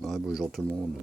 Ouais, bonjour tout le monde.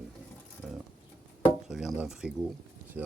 Voilà. Ça vient d'un frigo, c'est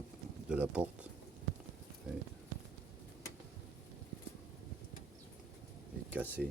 de la porte. Ouais. Il est cassé.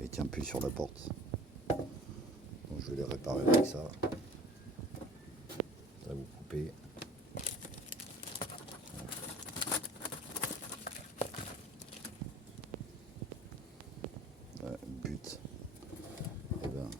Il tient plus sur la porte. Donc je vais les réparer avec ça. Ça va vous couper. Ouais, le but, eh ben,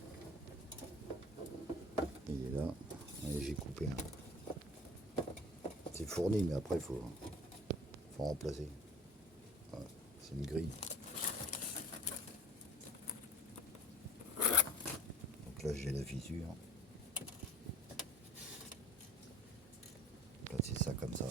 il est là. Et j'ai coupé un. C'est fourni, mais après faut remplacer. Voilà. C'est une grille. Donc là j'ai la fissure. Placer ça comme ça.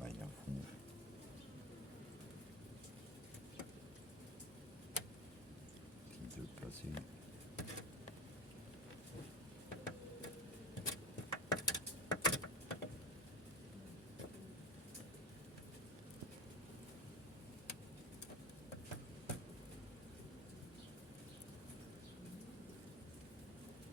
Là, il y a un fond. De le placer.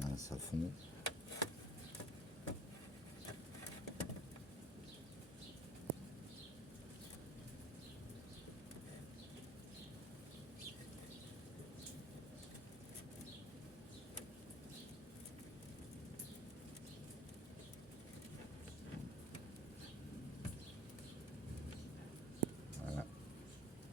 Là, ça fond.